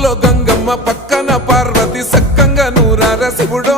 ముక్కుల్లో గంగమ్మ పక్కన పార్వతి సక్కంగా నూరార శివుడో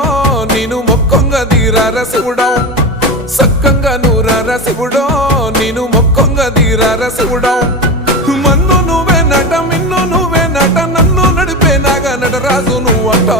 నేను మొక్కొంగ దీరార శివుడో సక్కంగా నూరార శివుడో నేను మొక్కొంగ దీరార శివుడో మన్ను నువ్వే నట మిన్ను నువ్వే నట నన్ను నడిపే నాగా నటరాజు నువ్వట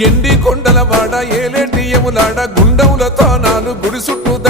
ఎండి కొండల వాడ ఏలేటి యములాడ గుండములతో నాలు గుడి చుట్టూ